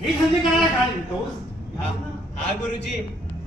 हे संधी करायला काय देतोस? हा गुरुजी,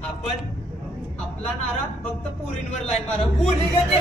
आपण आपला नारा फक्त पुरींवर लाईन मारा. पुरी गती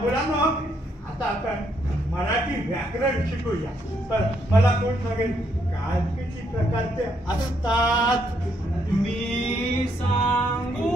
मुलांनो, आता आपण मराठी व्याकरण शिकूया. पण मला कोण सांगेल काय किती प्रकारचे असतात? मी सांगू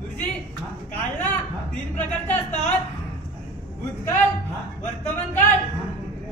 गुरुजी, काळ ना 3 प्रकारचे असतात. भूतकाळ, वर्तमान काळ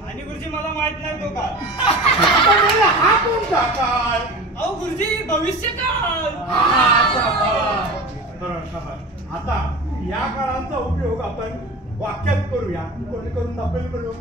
आणि गुरुजी मला माहित नाही तो काळ. हा कोणता काळ? अहो गुरुजी, भविष्य काळ. आता या काळाचा उपयोग आपण वाक्यात करूया. कोणी करून दाखवेल करू?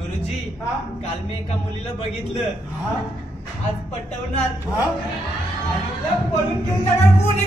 गुरुजी, काल मी एका मुलीला बघितलं. आज पटवणार आणि उद्या पळून घेऊन जाणार. कोणी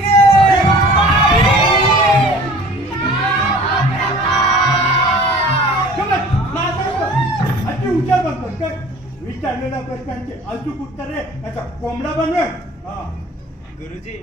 विचार बनतो काय? विचारलेल्या प्रश्नांचे अचूक उत्तरे याचा कोंबडा बनवेल. गुरुजी,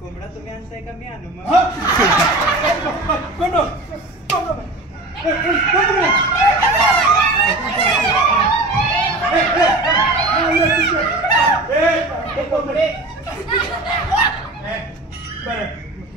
कोंबडा तुम्ही आणताय का मी आणू? मग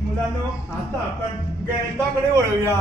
मुलांनो, आता आपण गणिताकडे वळूया.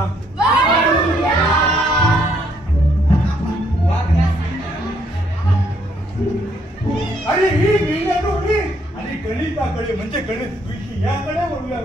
अरे ही मेंढ्याकडे आणि गणिताकडे म्हणजे गणित विषयाकडे वळूया.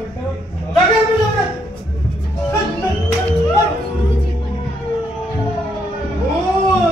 हो,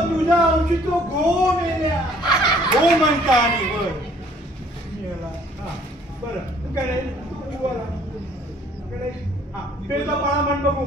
तुझ्या अंशी तो गो मेल्या. हो म्हणता आणि वर बरं पेचा पाळा म्हण बघू.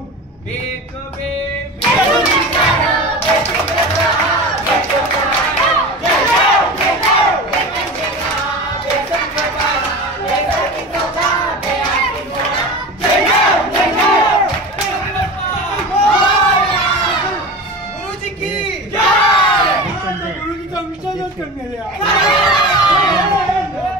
गुरुजीचा विचारच करणे.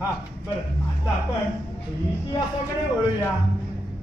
हा बरं, आता आपण इतिहासाकडे वळूया.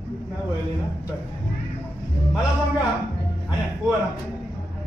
नाही वळले ना? बरं, मला सांगा. आणि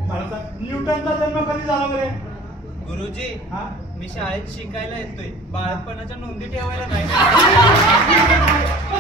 मला सांग, न्यूटनचा जन्म कधी झाला बरे? गुरुजी, मी शाळेत शिकायला येतोय, बाळपणाच्या नोंदी ठेवायला नाही. तू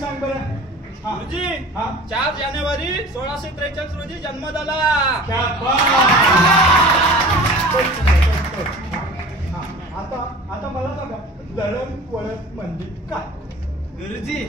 सांग बरं. गुरुजी, 4 जानेवारी 1643 रोजी जन्म झाला. आता मला सांगा, दळण वळण म्हणजे काय? गुरुजी,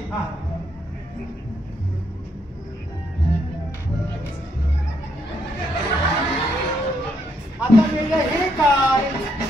आता मेले हे काय?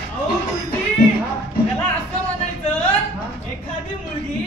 अहो गुरुजी, त्याला असं म्हणायचं, एखादी मुलगी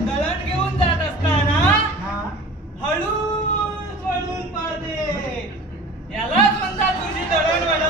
दळण घेऊन जात असताना हळू वळून पाहते, यालाच म्हणतात गुरुजी दळण वळण.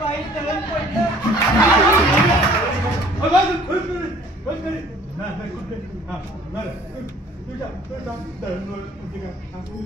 बाई दळण पडलं.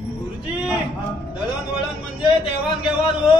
गुरुजी, दळण वळण म्हणजे देवाणघेवाण. हो,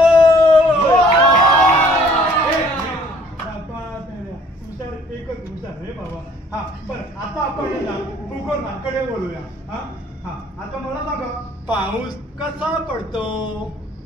एकच हुशार रे बाबा. बरं, आता आपण भूगोलाकडे बोलूया. आता मला सांगा, पाऊस कसा पडतो?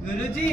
गुरुजी,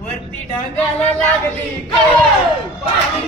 वरती ढगाला लागली पाणी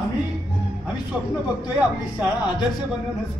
आम्ही स्वप्न बघतोय आपली शाळा आदर्श बनवण्याचं,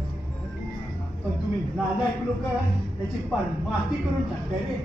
पण तुम्ही नालायक लोक त्याची माती करून टाकताय रे.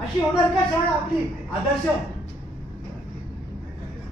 अशी होणार का शाळा आपली आदर्श?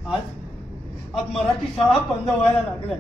आज मराठी शाळा बंद व्हायला लागल्या,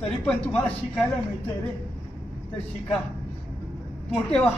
तरी पण तुम्हाला शिकायला मिळतंय रे. तर शिका, मोठे व्हा.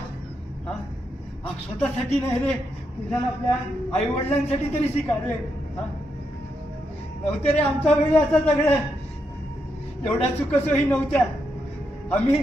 हा स्वतःसाठी नाही रे, निदान आपल्या आई वडिलांसाठी तरी शिका रे. नव्हते रे आमच्या वेळी असं सगळं, एवढ्या चुकसोही नव्हत्या. आम्ही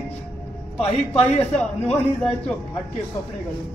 पायी असं अनवाणी जायचो, फाटके कपडे घालून.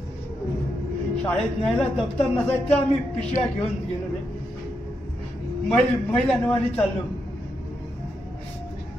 शाळेत न्यायला दप्तर नसायचं, आम्ही पिशव्या घेऊन गेलो रे. मैल अनवाणी चाललो.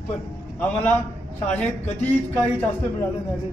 पण आम्हाला शाळेत कधीच काही जास्त मिळालं नाही रे.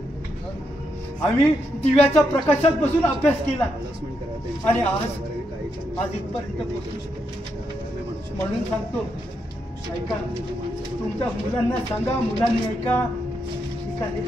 आम्ही दिव्याच्या प्रकाशात बसून अभ्यास केला आणि आज इथपर्यंत पोहोचलो. म्हणून सांगतो, ऐका, तुमच्या मुलांना सांगा, मुलांनी ऐका, शिका रे,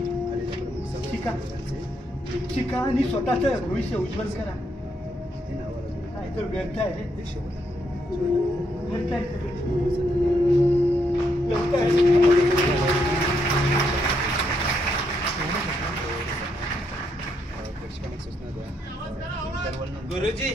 शिका आणि स्वतःचं भविष्य उज्ज्वल करा. काय तर व्यर्थ आहे रे, व्यर्थ आहे. गुरुजी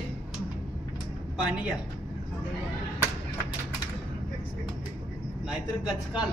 पाणी घ्या, नाहीतर गचकाल.